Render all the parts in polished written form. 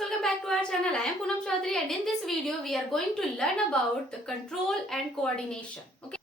welcome back to our channel. I am Poonam Chaudhary and in this video we are going to learn about the control and coordination. Okay.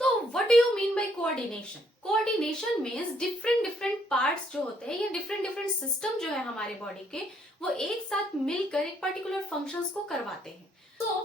तो what do you mean by coordination? Coordination means different parts जो होते हैं या different system जो है हमारे body के वो एक साथ मिलकर एक particular functions को करवाते हैं. So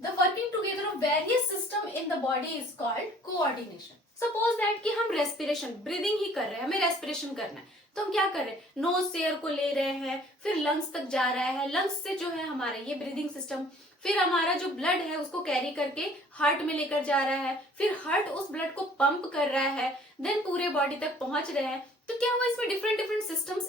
the working together of various system in the body is called coordination. Suppose that कि हम respiration, breathing ही कर रहे हैं, हमें respiration करना है, तो हम क्या कर रहे हैं, नोज से एयर को ले रहे हैं, फिर लंग्स तक जा रहा है, लंग्स से जो है हमारा ये ब्रीदिंग सिस्टम, फिर हमारा जो ब्लड है उसको कैरी करके हार्ट में लेकर जा रहा है, फिर हार्ट उस ब्लड को पंप कर रहा है, देन पूरे बॉडी तक पहुंच रहे हैं. तो क्या हुआ, इसमें डिफरेंट सिस्टम्स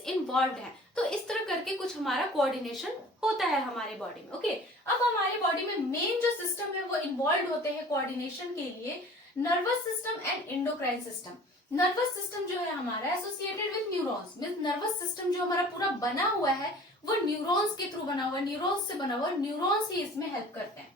इन्वॉल्व हैं. तो इस तरह करके कुछ हमारा कोऑर्डिनेशन होता है हमारे बॉडी में. ओके, अब हमारे बॉडी में मेन जो सिस्टम है वो इन्वॉल्व होते हैं कोऑर्डिनेशन के लिए, nervous system and endocrine system. Nervous system जो है हमारा associated with neurons, means nervous system जो हमारा पूरा बना हुआ है वो न्यूरॉन्स के थ्रू बना हुआ, न्यूरॉन्स से बना हुआ, न्यूरॉन्स ही इसमें हेल्प करते हैं.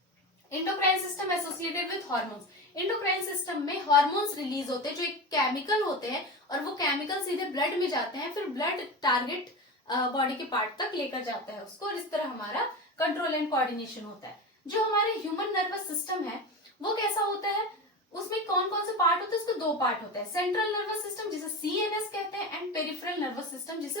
Endocrine system associated with hormones. Endocrine system में हार्मोन्स रिलीज होते हैं जो एक केमिकल होते हैं और वो केमिकल सीधे ब्लड में जाते हैं, फिर ब्लड टारगेट बॉडी के पार्ट तक लेकर जाता है उसको, और इस तरह हमारा कंट्रोल एंड कोऑर्डिनेशन होता है. जो हमारे ह्यूमन नर्वस सिस्टम है वो कैसा होता है, उसमें कौन कौन से पार्ट होते हैं, उसको दो पार्ट होता है, सेंट्रल नर्वस सिस्टम जिसे सीएनएस कहते हैं एंड पेरिफेरल नर्वस सिस्टम जिसे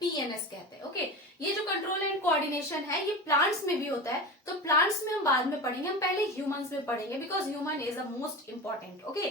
पीएनएस कहते हैं. ओके, ये जो कंट्रोल एंड कोऑर्डिनेशन है ये प्लांट्स में भी होता है, तो प्लांट्स में हम बाद में पढ़ेंगे, हम पहले ह्यूमंस में पढ़ेंगे because human is the most important. Okay,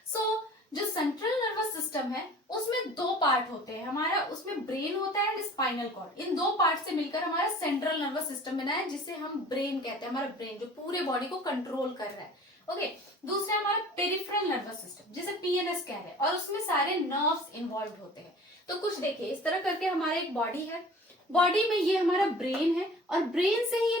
so जो सेंट्रल नर्वस सिस्टम है उसमें दो पार्ट होते हैं हमारा, उसमें ब्रेन होता है एंड स्पाइनल कॉर्ड. इन दो पार्ट से मिलकर हमारा सेंट्रल नर्वस सिस्टम बना है जिसे हम ब्रेन कहते हैं, हमारा ब्रेन जो पूरे बॉडी को कंट्रोल कर रहा है. ओके, दूसरा हमारा पेरिफेरल नर्वस सिस्टम जिसे पीएनएस कह रहे हैं, और उसमें सारे नर्व्स इन्वॉल्व होते हैं. तो कुछ देखिए, इस तरह करके हमारा एक बॉडी है, बॉडी में ये हमारा ब्रेन है और ब्रेन से ही ये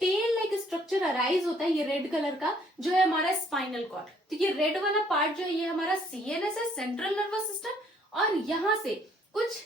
टेल लाइक स्ट्रक्चर अराइज होता है, ये रेड कलर का जो है हमारा स्पाइनल कॉर्ड. तो ये रेड वाला पार्ट जो है ये हमारा सीएनएस है, सेंट्रल नर्वस सिस्टम, और यहाँ से कुछ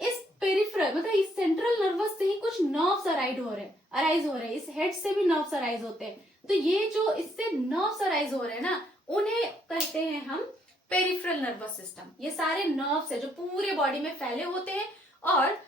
इस पेरिफेरल मतलब इस सेंट्रल नर्वस से ही कुछ नर्व्स अराइज हो रहे हैं, इस हेड से भी नर्व्स अराइज होते हैं. तो ये जो इससे नर्व्स अराइज हो रहे हैं ना, उन्हें कहते हैं हम पेरिफेरल नर्वस सिस्टम. ये सारे नर्व्स है जो पूरे बॉडी में फैले होते हैं और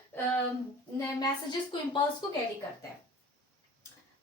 मैसेजेस को, इंपल्स को कैरी करते हैं.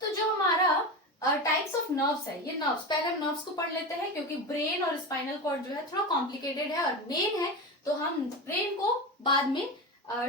तो जो हमारा टाइप्स ऑफ नर्व्स है, ये नर्व्स, पहले हम नर्व्स को पढ़ लेते हैं क्योंकि ब्रेन और स्पाइनल कॉर्ड जो है थोड़ा कॉम्प्लिकेटेड है और मेन है, तो हम ब्रेन को बाद में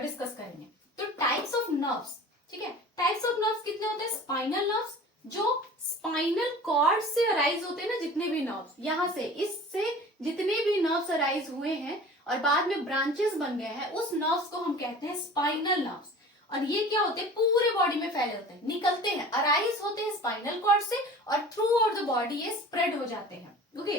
डिस्कस करेंगे. तो टाइप्स ऑफ नर्व्स, ठीक है, टाइप्स ऑफ नर्व्स कितने होते हैं, स्पाइनल नर्व्स जो स्पाइनल कॉर्ड से अराइज होते हैं ना, जितने भी नर्व्स यहाँ से, इससे जितने भी नर्व्स अराइज हुए हैं और बाद में ब्रांचेस बन गए हैं, उस नर्व्स को हम कहते हैं स्पाइनल नर्व्स. और ये क्या होते हैं, पूरे बॉडी में फैले होते हैं, निकलते हैं, अराइज होते हैं स्पाइनल कॉर्ड से और थ्रू आउट द बॉडी ये स्प्रेड हो जाते हैं. ओके,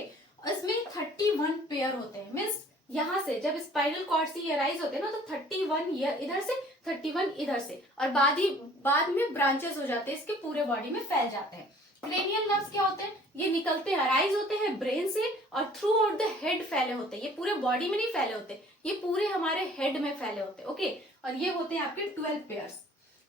इसमें 31 पेयर होते हैं, मीन्स यहाँ से जब स्पाइनल कॉर्ड से अराइज होते हैं ना, तो 31 इधर से, 31 इधर से, और बाद में ब्रांचेस हो जाते हैं, इसके पूरे बॉडी में फैल जाते हैं. क्रेनियल नर्व्स क्या होते हैं, ये निकलते हैं, अराइज होते हैं ब्रेन से और थ्रू आउट द हेड फैले होते हैं. ये पूरे बॉडी में नहीं फैले होते, ये पूरे हमारे हेड में फैले होते हैं. ओके, और ये होते हैं आपके 12 पेयर्स.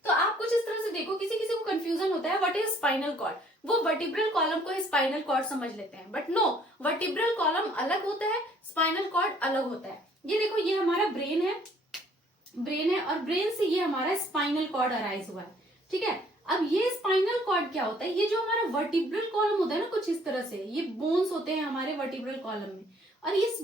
तो आप कुछ इस तरह से देखो, किसी को कंफ्यूजन होता है व्हाट इज स्पाइनल कॉर्ड, वो वर्टिब्रल कॉलम को स्पाइनल कॉर्ड समझ लेते हैं, बट नो, वर्टिब्रल कॉलम अलग होता है, स्पाइनल कॉर्ड अलग होता है. ये देखो, ये हमारा ब्रेन है और ब्रेन से ये हमारा स्पाइनल कॉर्ड अराइज हुआ है. ठीक है, अब ये स्पाइनल कॉर्ड क्या होता है, ये जो हमारा वर्टिब्रल कॉलम होता है ना, कुछ इस तरह से ये बोन्स होते हैं हमारे वर्टिब्रल कॉलम में, और इस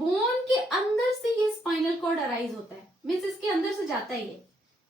बोन के अंदर से ये स्पाइनल कॉर्ड अराइज होता है, मीन्स इसके अंदर से जाता है ये.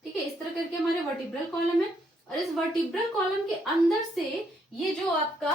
ठीक है, इस तरह करके हमारे वर्टिब्रल कॉलम है और इस वर्टिब्रल कॉलम के अंदर से ये जो आपका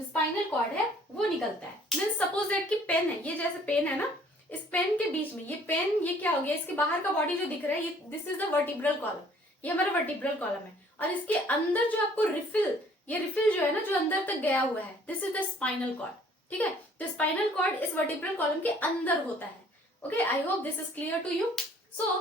स्पाइनल कॉर्ड है वो निकलता है. मीन्स सपोज दैट कि पेन है, ये जैसे पेन है ना, इस पेन के बीच में ये पेन, ये क्या हो गया, इसके बाहर का बॉडी जो दिख रहा है, ये this is the vertebral column, ये हमारा वर्टिब्रल कॉलम है, और इसके अंदर जो आपको ये रिफिल जो है ना, जो अंदर तक गया हुआ है, this is the spinal cord. ठीक है, तो स्पाइनल कॉर्ड इस वर्टिब्रल कॉलम के अंदर होता है. Okay, I hope this is clear to you. So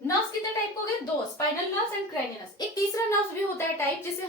nerves कितने टाइप हो गए, दो, spinal nerves and cranial nerves. एक तीसरा नर्व्स भी होता है टाइप, जिसे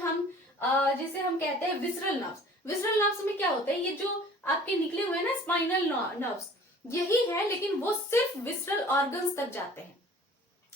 हम कहते हैं विसरल नर्व्स. विसरल नर्व्स में क्या होता है, ये जो आपके निकले हुए हैं ना स्पाइनल नर्व्स, यही है, लेकिन वो सिर्फ विसरल ऑर्गन्स तक जाते हैं,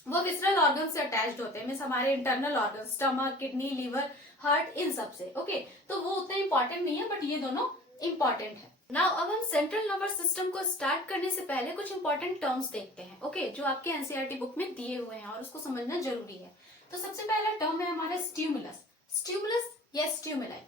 वो विसरल ऑर्गन से अटैच्ड होते हैं, मीन्स हमारे internal organ, stomach, kidney, liver, heart, इन सब से. ओके, तो वो उतना इंपॉर्टेंट नहीं है, बट ये दोनों इंपॉर्टेंट है. नाउ अब हम सेंट्रल नर्वस सिस्टम को स्टार्ट करने से पहले कुछ इंपॉर्टेंट टर्म्स देखते हैं, ओके, जो आपके एनसीईआरटी बुक में दिए हुए हैं और उसको समझना जरूरी है। तो सबसे पहला टर्म है हमारा स्टिमुलस। स्टिमुलस या स्टिमुलाई,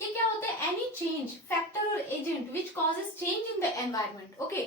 ये क्या होता है? एनी चेंज, फैक्टर और agent which causes change in the environment, okay.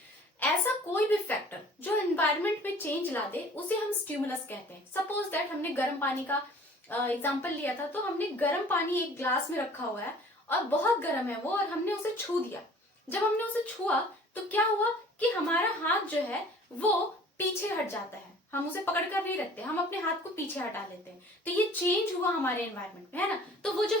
ऐसा कोई भी फैक्टर जो एनवायरमेंट में चेंज ला दे उसे हम स्टिमुलस कहते हैं। सपोज दैट हमने गर्म पानी का एग्जाम्पल लिया था, तो हमने गर्म पानी एक ग्लास में रखा हुआ है और बहुत गर्म है वो, और हमने उसे छू दिया। जब हमने उसे छुआ तो क्या हुआ कि हमारा हाथ जो है वो पीछे हट जाता है, हम उसे पकड़ कर नहीं रखते, हम अपने हाथ को पीछे हटा लेते हैं। तो ये चेंज हुआ हमारे एनवायरमेंट में, है ना। तो वो जो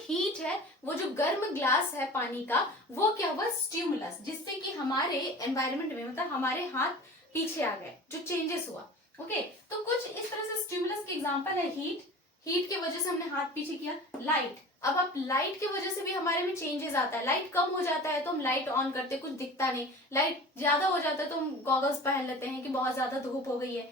हीट है, वो जो गर्म ग्लास है पानी का, वो क्या हुआ? स्टिमुलस, जिससे कि हमारे एनवायरमेंट में, मतलब हमारे हाथ पीछे आ गए, जो चेंजेस हुआ। ओके, तो कुछ इस तरह से स्टिमुलस के एग्जांपल है हीट, हीट की वजह से हमने हाथ पीछे किया। लाइट, अब आप लाइट की वजह से भी हमारे में चेंजेस आता है। लाइट कम हो जाता है तो हम लाइट ऑन करते, कुछ दिखता नहीं। लाइट ज्यादा हो जाता है तो हम गॉगल्स पहन लेते हैं कि बहुत ज्यादा धूप हो गई है।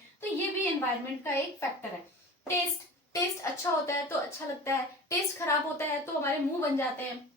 तो ये भी एनवायरनमेंट का एक फैक्टर है। टेस्ट, टेस्ट अच्छा होता है तो अच्छा लगता है, टेस्ट खराब होता है तो हमारे मुंह बन जाते हैं।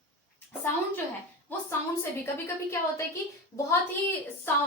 साउंड जो है, वो साउंड से भी कभी कभी क्या होता है कि बहुत ही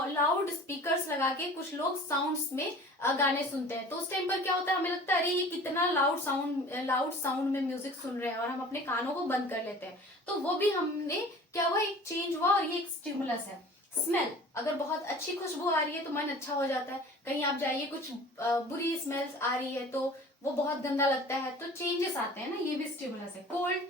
लाउड स्पीकर्स लगा के कुछ लोग साउंड्स में गाने सुनते हैं, तो उस टाइम पर क्या होता है, हमें लगता है अरे ये कितना लाउड साउंड में म्यूजिक सुन रहे हैं, और हम अपने कानों को बंद कर लेते हैं। तो वो भी हमने क्या हुआ, एक चेंज हुआ, और ये एक स्टिमुलस है। स्मेल, अगर बहुत अच्छी खुशबू आ रही है तो मन अच्छा हो जाता है। कहीं आप जाइए, कुछ बुरी स्मेल्स आ रही है तो वो बहुत गंदा लगता है, तो चेंजेस आते हैं ना, ये भी स्टिमुलस है। कोल्ड,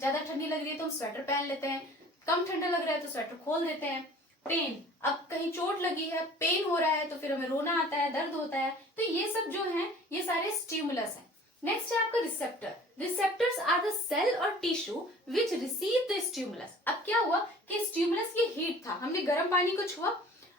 ज्यादा ठंडी लग रही है तो हम स्वेटर पहन लेते हैं, कम ठंडा लग रहा है तो स्वेटर खोल देते हैं। पेन, अब कहीं चोट लगी है, पेन हो रहा है तो फिर हमें रोना आता है, दर्द होता है। तो ये सब जो है ये सारे स्टिमुलस है। नेक्स्ट है आपका receptor. Receptors are the cell और tissue which receive the stimulus. अब क्या हुआ कि स्टिमुलस ये हीट था, हमने गर्म पानी को छुआ।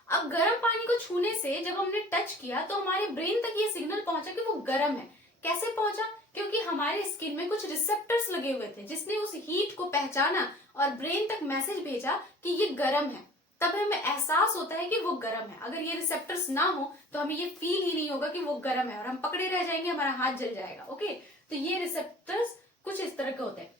अब गर्म पानी को छूने से जब हमने टच किया तो हमारे ब्रेन तक ये सिग्नल पहुंचा कि वो गर्म है। कैसे पहुंचा? क्योंकि हमारे स्किन में कुछ रिसेप्टर्स लगे हुए थे जिसने उस हीट को पहचाना और ब्रेन तक मैसेज भेजा कि ये गर्म है। तब हमें एहसास होता है कि वो गर्म है। अगर ये रिसेप्टर्स ना हो तो हमें ये फील ही नहीं होगा कि वो गर्म है, और हम पकड़े रह जाएंगे, हमारा हाथ जल जाएगा। ओके, तो ये रिसेप्टर्स कुछ इस तरह के होते हैं।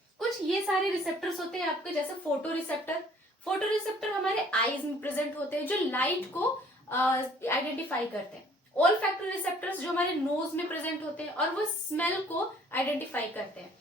कुछ ये सारे रिसेप्टर्स होते हैं आपके, जैसे फोटो रिसेप्टर। फोटो रिसेप्टर हमारे आईज में प्रेजेंट होते हैं, जो लाइट को आइडेंटिफाई करते हैं। ओल्फैक्टरी रिसेप्टर्स जो हमारे नोज में प्रेजेंट होते हैं और वो स्मेल को आइडेंटिफाई करते हैं।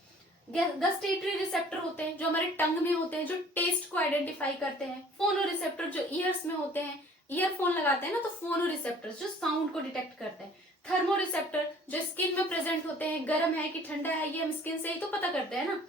गस्टेटरी रिसेप्टर होते हैं जो हमारे टंग में होते हैं, जो टेस्ट को आइडेंटिफाई करते हैं। फोनो रिसेप्टर जो ईयर्स में होते हैं, ईयरफोन लगाते हैं ना, तो फोनो रिसेप्टर्स जो साउंड को डिटेक्ट करते हैं। थर्मो रिसेप्टर जो स्किन में प्रेजेंट होते हैं, गर्म है कि ठंडा है ये हम स्किन से ही तो पता करते हैं ना।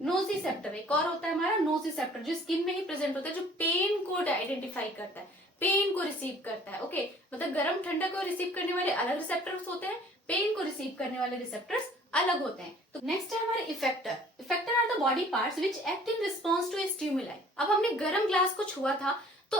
नोजिसेप्टर एक और होता है हमारा, नोजिसेप्टर जो स्किन में ही प्रेजेंट होता है, जो पेन को आइडेंटिफाई करता है, पेन को रिसीव करता है। ओके, मतलब गर्म ठंडा को रिसीव करने वाले अलग रिसेप्टर्स होते हैं, पेन को रिसीव करने वाले रिसेप्टर्स अलग होते हैं। तो नेक्स्ट है हमारे effector. Effector are the body parts which act in response to a stimuli. अब हमने गर्म ग्लास को छुआ था तो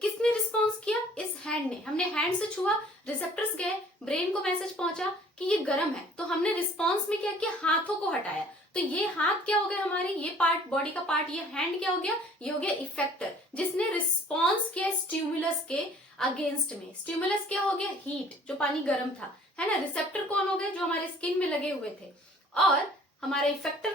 किसने रिस्पांस किया? इस हैंड ने। हमने हैंड से छुआ, रिसेप्टर्स गए, ब्रेन को मैसेज पहुंचा कि ये गर्म है, तो हमने रिस्पांस में क्या किया? हाथों को हटाया। तो ये हाथ क्या हो गया हमारे, ये पार्ट, बॉडी का पार्ट, ये हैंड क्या हो गया? ये हो गया इफेक्टर, जिसने रिस्पॉन्स किया स्टिमुलस के अगेंस्ट में। स्टिमुलस क्या हो गया? हीट, जो पानी गर्म था, है ना। रिसेप्टर कौन हो गए? जो हमारे स्किन में लगे हुए थे। और हमारा इफेक्टर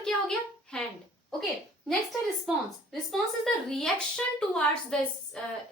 क्या हो गया? हैंड। ओके, नेक्स्ट है response. Response is the reaction towards the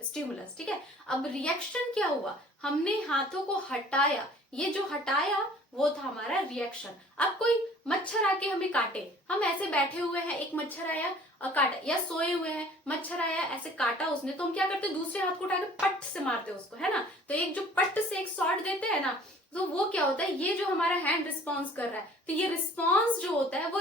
stimulus. ठीक है, अब रिएक्शन क्या हुआ? हमने हाथों को हटाया, ये जो हटाया वो था हमारा रिएक्शन। अब कोई मच्छर आके हमें काटे, हम ऐसे बैठे हुए हैं, एक मच्छर आया और काटा, या सोए हुए हैं, मच्छर आया ऐसे काटा उसने, तो हम क्या करते? दूसरे हाथ को उठा के पट से मारते उसको, है ना। तो एक जो पट से एक शॉट देते हैं ना, तो वो क्या होता है? ये जो हमारा हैंड रिस्पॉन्स कर रहा है, तो ये रिस्पॉन्स जो होता है वो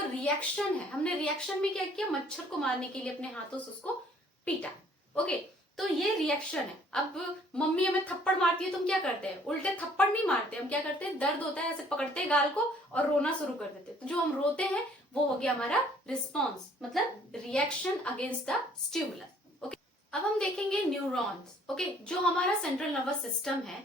रिएक्शन है। हमने रिएक्शन में क्या किया? मच्छर को मारने के लिए अपने हाथों से उसको पीटा। ओके, तो ये रिएक्शन है। अब मम्मी हमें थप्पड़ मारती है तो हम क्या करते हैं? उल्टे थप्पड़ नहीं मारते, हम क्या करते हैं? दर्द होता है ऐसे पकड़ते हैं गाल को और रोना शुरू कर देते हैं। तो जो हम रोते हैं वो हो गया हमारा रिस्पॉन्स, मतलब reaction against the stimulus. Okay, अब हम देखेंगे न्यूरॉन्स। ओके, जो हमारा सेंट्रल नर्वस सिस्टम है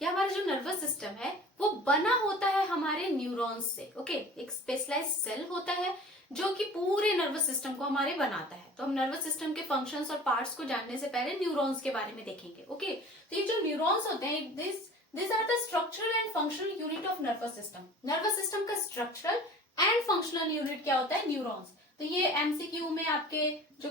या हमारा जो नर्वस सिस्टम है वो बना होता है हमारे न्यूरॉन्स से। ओके, एक स्पेशलाइज्ड सेल होता है जो कि पूरे नर्वस सिस्टम को हमारे बनाता है। तो हम नर्वस सिस्टम के फंक्शंस और पार्ट्स को जानने से पहले न्यूरॉन्स के बारे में देखेंगे। ओके, तो ये जो न्यूरॉन्स होते हैं, this are the structural and functional unit of nervous system. Nervous system का स्ट्रक्चरल एंड फंक्शनल यूनिट क्या होता है? न्यूरॉन्स। तो ये एमसीक्यू में आपके जो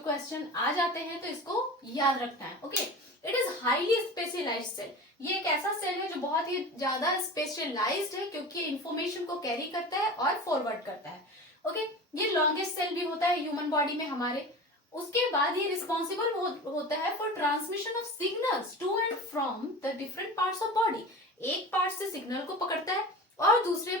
क्वेश्चन आ जाते हैं तो इसको याद रखना है। Okay, it is highly specialised cell. ये एक ऐसा सेल है जो बहुत ही ज्यादा स्पेशलाइज्ड है क्योंकि इंफॉर्मेशन को कैरी करता है और फॉरवर्ड करता है। ओके, ये लॉन्गेस्ट सेल भी होता है ह्यूमन बॉडी में हमारे। उसके बाद ये रिस्पॉन्सिबल होता है for transmission of signals to and from the different parts of body. एक पार्ट से सिग्नल को पकड़ता है और दूसरे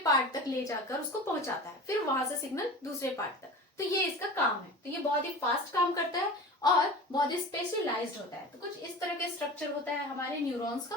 पार्ट तक ले जाकर उसको पहुंचाता है, फिर वहां से सिग्नल दूसरे पार्ट तक। तो ये इसका काम है। तो ये बहुत ही फास्ट काम करता है और बहुत ही स्पेशलाइज्ड होता है। तो कुछ इस तरह के स्ट्रक्चर होता है हमारे न्यूरॉन्स का।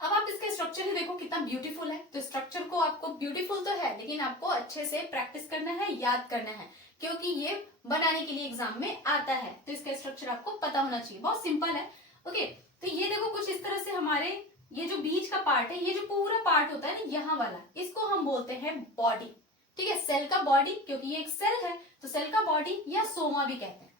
अब आप इसके स्ट्रक्चर ही देखो कितना ब्यूटीफुल है। तो स्ट्रक्चर को आपको ब्यूटीफुल तो है लेकिन आपको अच्छे से प्रैक्टिस करना है, याद करना है, क्योंकि ये बनाने के लिए एग्जाम में आता है। तो इसका स्ट्रक्चर आपको पता होना चाहिए, बहुत सिंपल है। ओके, तो ये देखो कुछ इस तरह से हमारे ये जो बीच का पार्ट है, ये जो पूरा पार्ट होता है ना यहाँ वाला, इसको हम बोलते हैं बॉडी। ठीक है, सेल का बॉडी, क्योंकि ये एक सेल है तो सेल का बॉडी या सोमा भी कहते हैं।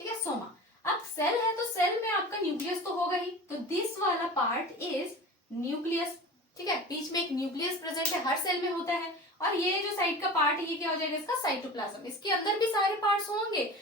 ठीक है, सोमा। अब सेल है तो सेल में आपका न्यूक्लियस तो होगा ही, तो दिस वाला पार्ट इज न्यूक्लियस। ठीक है, बीच में एक न्यूक्लियस प्रेजेंट है, हर सेल में होता है। और ये जो साइड का पार्ट है ये क्या हो जाएगा, इसका साइटोप्लाज्म। इसके अंदर भी सारे पार्ट्स होंगे,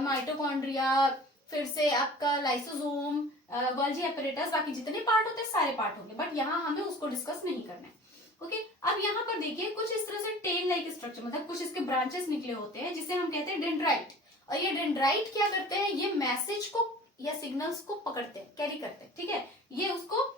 माइटोकॉन्ड्रिया, फिर से आपका लाइसोसोम, गोल्जी एपरेटस, बाकी जितने पार्ट होते हैं सारे पार्ट होंगे, बट यहाँ हमें उसको डिस्कस नहीं करना है। ओके, अब यहाँ पर देखिए कुछ इस तरह से टेल लाइक स्ट्रक्चर, मतलब कुछ इसके ब्रांचेस निकले होते हैं जिसे हम कहते हैं डेंड्राइट। और ये डेंड्राइट क्या करते हैं, ये मैसेज को या सिग्नल्स को पकड़ते हैं, कैरी करते हैं। ठीक है, ये उसको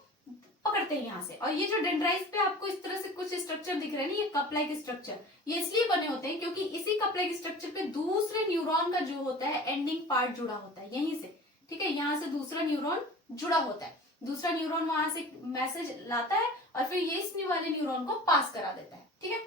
पकड़ते हैं यहाँ से। और ये जो डेंड्राइट पे आपको इस तरह से कुछ स्ट्रक्चर दिख रहे हैं ना, ये कप लाइक स्ट्रक्चर, ये इसलिए बने होते हैं क्योंकि इसी कप लाइक स्ट्रक्चर पे दूसरे न्यूरॉन का जो होता है एंडिंग पार्ट जुड़ा होता है यहीं से। ठीक है, यहाँ से दूसरा न्यूरॉन जुड़ा होता है, दूसरा न्यूरॉन वहां से मैसेज लाता है और फिर ये इस वाले न्यूरॉन को पास करा देता है। ठीक है,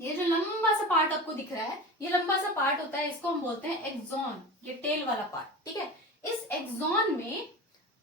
ये जो लंबा सा पार्ट आपको दिख रहा है, ये लंबा सा पार्ट होता है, इसको हम बोलते हैं एक्सॉन, ये टेल वाला पार्ट। ठीक है, इस एक्सॉन में,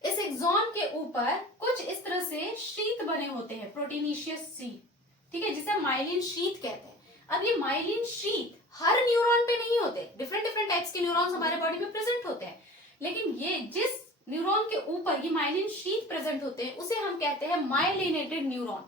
इस एक्सॉन के ऊपर कुछ इस तरह से शीट बने होते हैं, प्रोटीनिशियस शीट। ठीक है, जिसे माइलिन शीट कहते हैं। अब ये माइलिन शीट हर न्यूरॉन पे नहीं होते, डिफरेंट डिफरेंट टाइप्स के न्यूरॉन्स हमारे बॉडी में प्रेजेंट होते हैं, लेकिन ये जिस न्यूरॉन के ऊपर ये माइलिन शीट प्रेजेंट होते हैं उसे हम कहते हैं माइलिनेटेड न्यूरॉन।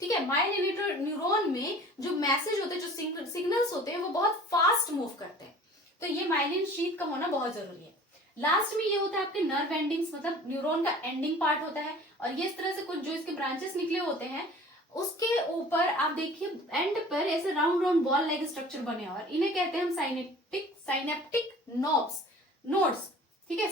ठीक है, माइलिनेटेड न्यूरॉन में जो मैसेज होते हैं, जो सिग्नल्स होते हैं, वो बहुत फास्ट मूव करते हैं। तो ये माइलिन शीट का होना बहुत जरूरी है। लास्ट में ये होता है आपके नर्व एंडिंग्स, मतलब न्यूरॉन का एंडिंग पार्ट होता है। और ये इस तरह से कुछ जो इसके ब्रांचेस निकले होते हैं, उसके ऊपर आप देखिए एंड पर ऐसे round round ball like structure बने, और इन्हें कहते हैं हम साइनेप्टिक नोड्स। ठीक है,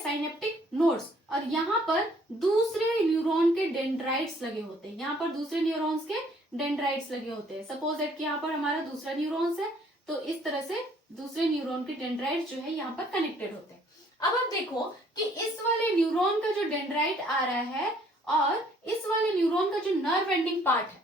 साइनेप्टिक नोड्स। और यहाँ पर दूसरे न्यूरॉन के डेंड्राइट्स लगे होते हैं, यहाँ पर दूसरे न्यूरॉन्स के डेंड्राइट्स लगे होते हैं। सपोज दैट कि यहाँ पर हमारा दूसरा न्यूरॉन्स है, तो इस तरह से दूसरे न्यूरॉन के डेंड्राइट्स जो है यहाँ पर कनेक्टेड होते हैं। अब आप देखो कि इस वाले न्यूरॉन का जो डेंड्राइट आ रहा है और इस वाले न्यूरॉन का जो नर्व एंडिंग पार्ट है,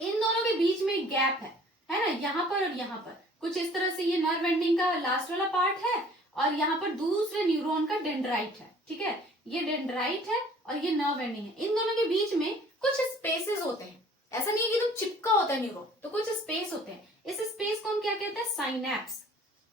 इन दोनों के बीच में एक गैप है ना, यहाँ पर और यहाँ पर कुछ इस तरह से ये नर्व एंडिंग का लास्ट वाला पार्ट है और यहाँ पर दूसरे न्यूरॉन का डेंड्राइट है। ठीक है, ये डेंड्राइट है और ये नर्व एंडिंग है। इन दोनों के बीच में कुछ स्पेसेस होते हैं, ऐसा नहीं है कि एकदम चिपका होता है न्यूरॉन, तो कुछ स्पेस होते हैं। इस स्पेस को हम क्या कहते हैं, साइनेप्स।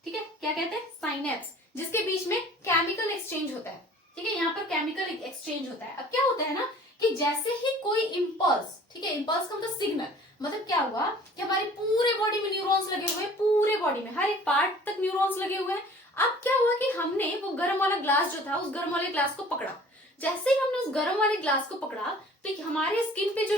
ठीक है, क्या कहते हैं, साइनेप्स, जिसके बीच में केमिकल एक्सचेंज होता है। ठीक है, यहाँ पर केमिकल एक्सचेंज होता है। अब क्या होता है ना कि जैसे ही कोई इम्पल्स, ठीक है, इम्पल्स का मतलब सिग्नल, मतलब क्या हुआ कि हमारी पूरे बॉडी में न्यूरॉन्स लगे हुए हैं, पूरे बॉडी में हर एक पार्ट तक न्यूरॉन्स लगे हुए हैं। अब क्या हुआ कि हमने वो गर्म वाला ग्लास जो था, उस गर्म वाले ग्लास को पकड़ा। जैसे ही हमने उस गर्म वाले ग्लास को पकड़ा तो हमारे स्किन पे जो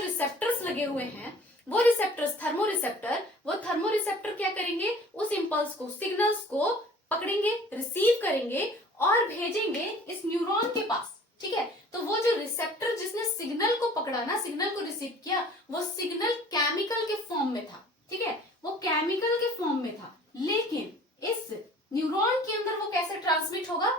रिसेप्टर्स लगे हुए हैं, वो रिसेप्टर्स, थर्मोरिसेप्टर क्या करेंगे, उस इम्पल्स को, सिग्नल्स को पकड़ेंगे, रिसीव करेंगे और भेजेंगे इस न्यूरॉन के पास। ठीक है, तो वो जो रिसेप्टर जिसने सिग्नल को पकड़ा ना, सिग्नल को रिसीव किया, वो सिग्नल केमिकल के फॉर्म में था। ठीक है, वो केमिकल के फॉर्म में था, लेकिन इस न्यूरॉन के अंदर वो कैसे ट्रांसमिट होगा,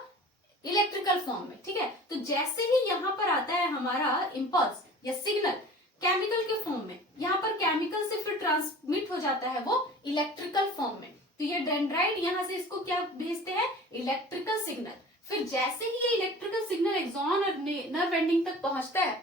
इलेक्ट्रिकल फॉर्म में। ठीक है, तो जैसे ही यहाँ पर आता है हमारा इम्पल्स या सिग्नल केमिकल के फॉर्म में, यहाँ पर केमिकल से फिर ट्रांसमिट हो जाता है वो इलेक्ट्रिकल फॉर्म में। तो ये डेंड्राइट यहाँ से इसको क्या भेजते हैं, इलेक्ट्रिकल सिग्नल। फिर जैसे ही ये इलेक्ट्रिकल सिग्नल एक्सॉन और नर्व एंडिंग तक पहुंचता है,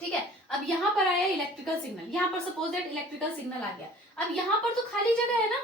ठीक है, अब यहाँ पर आया इलेक्ट्रिकल सिग्नल, यहाँ पर सपोज दैट इलेक्ट्रिकल सिग्नल आ गया। अब यहाँ पर तो खाली जगह है ना,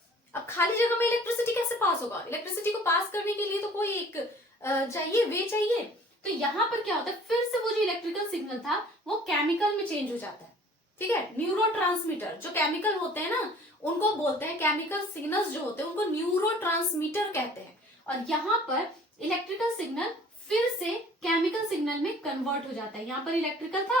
अब खाली जगह में इलेक्ट्रिसिटी कैसे पास होगा, इलेक्ट्रिसिटी को पास करने के लिए तो कोई एक चाहिए, वे चाहिए। तो यहाँ पर क्या होता है, फिर से वो जो इलेक्ट्रिकल सिग्नल था वो केमिकल में चेंज हो जाता है। ठीक है। न्यूरोट्रांसमीटर जो केमिकल होते हैं ना, उनको बोलते हैं, केमिकल सिग्नल्स जो होते हैं उनको न्यूरोट्रांसमीटर कहते हैं। और यहाँ पर इलेक्ट्रिकल सिग्नल फिर से केमिकल सिग्नल में कन्वर्ट हो जाता है। यहाँ पर इलेक्ट्रिकल था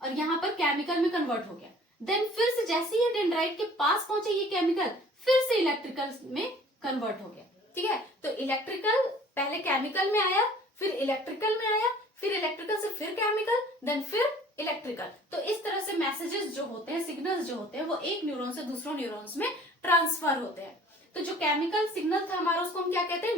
और यहाँ पर केमिकल में कन्वर्ट हो गया। देन फिर से जैसे ही डेंड्राइट के पास पहुंचे ये केमिकल, फिर से इलेक्ट्रिकल में कन्वर्ट हो गया। ठीक है, तो इलेक्ट्रिकल पहले केमिकल में आया, फिर इलेक्ट्रिकल में आया, फिर इलेक्ट्रिकल से फिर केमिकल, देन फिर इलेक्ट्रिकल। तो इस तरह से मैसेजेस जो होते हैं, सिग्नल्स जो होते हैं, वो एक न्यूरॉन से दूसरे न्यूरॉन्स में ट्रांसफर होते हैं। तो जो केमिकल सिग्नल था हमारा, उसको हम क्या कहते हैं?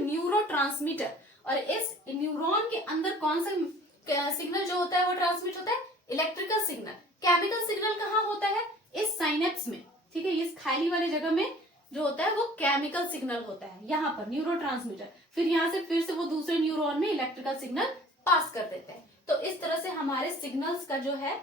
न्यूरोट्रांसमीटर। और इस न्यूरॉन के अंदर कौन सा सिग्नल जो होता है वो ट्रांसमिट होता है? Electrical signal. केमिकल सिग्नल कहाँ होता है? इस साइनेप्स में। ठीक है, इस खाली वाली जगह में जो होता है वो केमिकल सिग्नल होता है, यहाँ पर न्यूरोट्रांसमीटर। फिर यहाँ से फिर से वो दूसरे न्यूरॉन में इलेक्ट्रिकल सिग्नल पास कर देते हैं। तो इस तरह से हमारे सिग्नल्स का जो है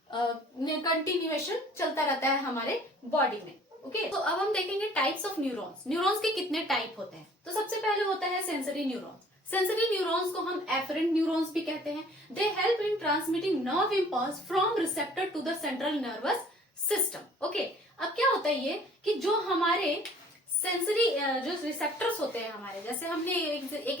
कंटिन्यूएशन चलता रहता है हमारे बॉडी में। ओके, तो अब हम देखेंगे टाइप्स ऑफ न्यूरॉन्स। न्यूरॉन्स के कितने टाइप होते हैं? तो सबसे पहले होता है सेंसरी न्यूरॉन्स। सेंसरी न्यूरॉन्स को हम एफरेंट न्यूरॉन्स भी कहते हैं। They help in transmitting nerve impulse from receptor to the central nervous system. Okay, अब क्या होता है ये कि जो हमारे सेंसरी जो रिसेप्टर्स होते हैं हमारे, जैसे हमने एक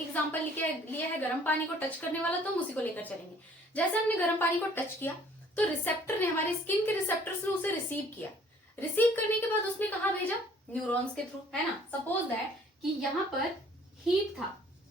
एग्जांपल लिया है गर्म पानी को टच करने वाला, तो हम उसी को लेकर चलेंगे। जैसे हमने गर्म पानी को टच किया तो रिसेप्टर ने, हमारे स्किन के रिसेप्टर्स ने उसे रिसीव किया। रिसीव करने के बाद उसने कहाँ भेजा? न्यूरॉन्स के थ्रू, है ना। सपोज दैट कि यहाँ पर हीट था,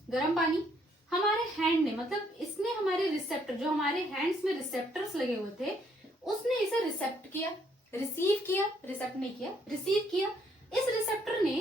गर्म पानी, हमारे हैंड ने, मतलब इसने हमारे रिसेप्टर, जो हमारे हैंड्स में रिसेप्टर्स लगे हुए थे, उसने इसे रिसेप्ट किया, रिसीव किया, रिसेप्ट नहीं किया, रिसीव किया। इस रिसेप्टर ने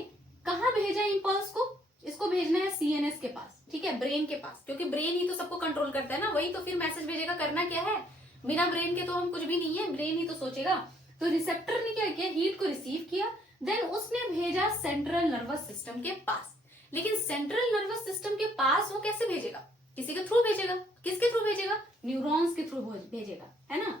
कहाँ भेजा इंपल्स को? इसको भेजना है सीएनएस के पास, ठीक है, ब्रेन के पास, क्योंकि ब्रेन ही तो सबको कंट्रोल करता है ना, वही तो फिर मैसेज भेजेगा। करना क्या है? बिना ब्रेन के तो हम कुछ भी नहीं है, ब्रेन ही तो सोचेगा। तो रिसेप्टर ने क्या किया? हीट को रिसीव किया, देन उसने भेजा सेंट्रल नर्वस सिस्टम के पास। लेकिन सेंट्रल नर्वस सिस्टम के पास वो कैसे भेजेगा? किसी के थ्रू भेजेगा। किसके थ्रू भेजेगा? न्यूरॉन्स के थ्रू भेजेगा, है ना,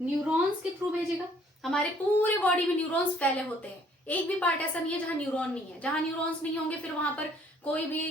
न्यूरॉन्स के थ्रू भेजेगा। हमारे पूरे बॉडी में न्यूरॉन्स फैले होते हैं, एक भी पार्ट ऐसा नहीं है जहां न्यूरॉन नहीं है। जहां न्यूरॉन्स नहीं होंगे फिर वहां पर कोई भी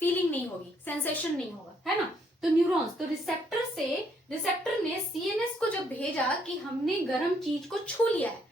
फीलिंग नहीं होगी, सेंसेशन नहीं होगा, है ना। तो न्यूरॉन्स, तो रिसेप्टर ने सीएनएस को जब भेजा कि हमने गर्म चीज को छू लिया है,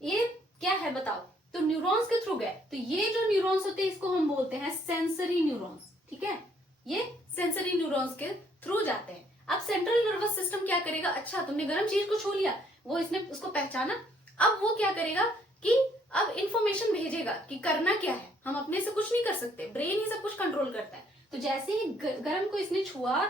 ये क्या है बताओ, तो न्यूरॉन्स के थ्रू गए। तो ये जो न्यूरॉन्स होते हैं इसको हम बोलते हैं सेंसरी न्यूरॉन्स। ठीक है, ये सेंसरी न्यूरॉन्स के थ्रू जाते हैं। अब सेंट्रल नर्वस सिस्टम क्या करेगा? अच्छा, तुमने गर्म चीज को छू लिया, वो इसने उसको पहचाना, अब वो क्या करेगा कि अब इंफॉर्मेशन भेजेगा कि करना क्या है। हम अपने से कुछ नहीं कर सकते, ब्रेन ही सब कुछ कंट्रोल करता है। तो जैसे ही गर्म को इसने छुआ,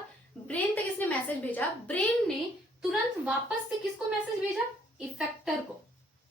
ब्रेन तक इसने मैसेज भेजा, ब्रेन ने तुरंत वापस से किसको मैसेज भेजा? इफेक्टर को।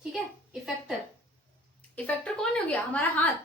ठीक है, इफेक्टर कौन हो गया? हमारा हाथ,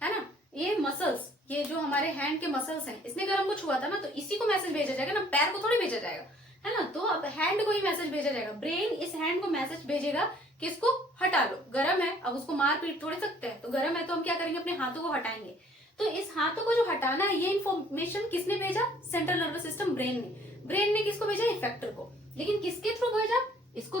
है ना, ये मसल्स, ये जो हमारे हैंड के मसल्स हैं, इसने गर्म को छुआ था ना, तो इसी को मैसेज भेजा जाएगा ना, पैर को थोड़ी भेजा जाएगा, है ना। तो अब हैंड को ही मैसेज भेजा जाएगा। ब्रेन इस हैंड को मैसेज भेजेगा कि इसको हटा लो, गर्म है। अब उसको मार पीट थोड़ी सकते हैं, तो गर्म है तो हम क्या करेंगे? अपने हाथों को हटाएंगे। तो इस हाथों को जो हटाना है, ये इन्फॉर्मेशन किसने भेजा? सेंट्रल नर्वस सिस्टम, ब्रेन ने। ब्रेन ने किसको भेजा? इफेक्टर को। लेकिन किसके थ्रू भेजा? इसको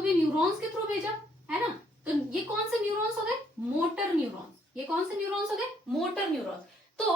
भी न्यूरॉन्स के थ्रू भेजा, है ना। तो ये कौन से न्यूरॉन्स हो गए? Motor neurons. ये कौन से न्यूरॉन्स हो गए? Motor neurons. तो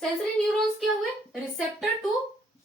सेंसरी न्यूरॉन्स क्या हुए? रिसेप्टर टू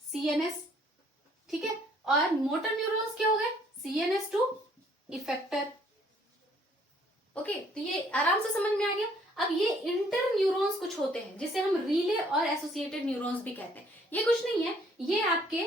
सीएनएस, ठीक है, और मोटर न्यूरॉन्स क्या हो गए? CNS to effector. ओके, तो ये आराम से समझ में आ गया। अब ये इंटर न्यूरॉन्स कुछ होते हैं जिसे हम रिले और एसोसिएटेड न्यूरॉन्स भी कहते हैं। ये कुछ नहीं है, ये आपके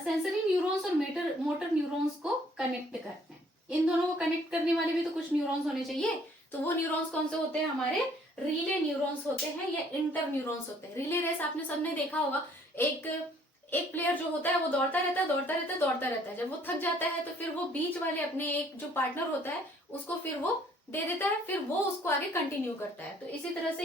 सेंसरी न्यूरॉन्स और मोटर न्यूरॉन्स को कनेक्ट करते हैं। इन दोनों को कनेक्ट करने वाले भी तो कुछ न्यूरॉन्स होने चाहिए। तो वो न्यूरॉन्स कौन से होते हैं? हमारे रिले न्यूरॉन्स होते हैं या इंटर न्यूरॉन्स होते हैं। रिले रेस आपने सबने देखा होगा, एक प्लेयर जो होता है वो दौड़ता रहता है। जब वो थक जाता है तो फिर वो बीच वाले अपने एक जो पार्टनर होता है उसको फिर वो दे देता है, फिर वो उसको आगे कंटिन्यू करता है। तो इसी तरह से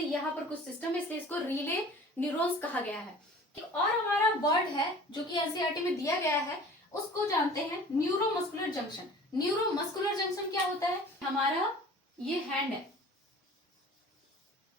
यहाँ पर कुछ सिस्टम है, इसलिए इसको रिले न्यूरॉन्स कहा गया है। और हमारा वर्ड है जो कि एनसीईआरटी में दिया गया है, उसको जानते हैं न्यूरोमस्कुलर जंक्शन। न्यूरोमस्कुलर जंक्शन क्या होता है? हमारा ये हैंड है,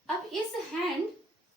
अब इस हैंड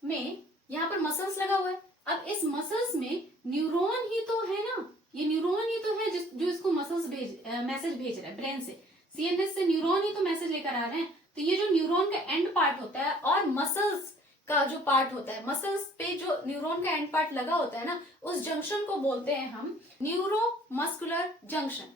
में यहाँ पर मसल्स लगा हुआ है। अब इस मसल्स में न्यूरॉन ही तो है ना, ये न्यूरॉन ही तो है जो इसको मैसेज भेज रहा है ब्रेन से, सीएनएस से न्यूरॉन ही तो मैसेज लेकर आ रहे हैं। तो ये जो न्यूरॉन का एंड पार्ट होता है और मसल्स का जो पार्ट होता है, मसल्स पे जो न्यूरॉन का एंड पार्ट लगा होता है ना, उस जंक्शन को बोलते हैं हम neuromuscular junction.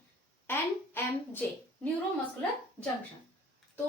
NMJ, neuromuscular junction. तो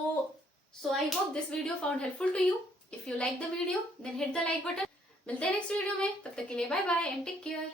so I hope this video found helpful to you. If you like the video then hit the like button. मिलते हैं नेक्स्ट वीडियो में, तब तक के लिए bye bye and take care.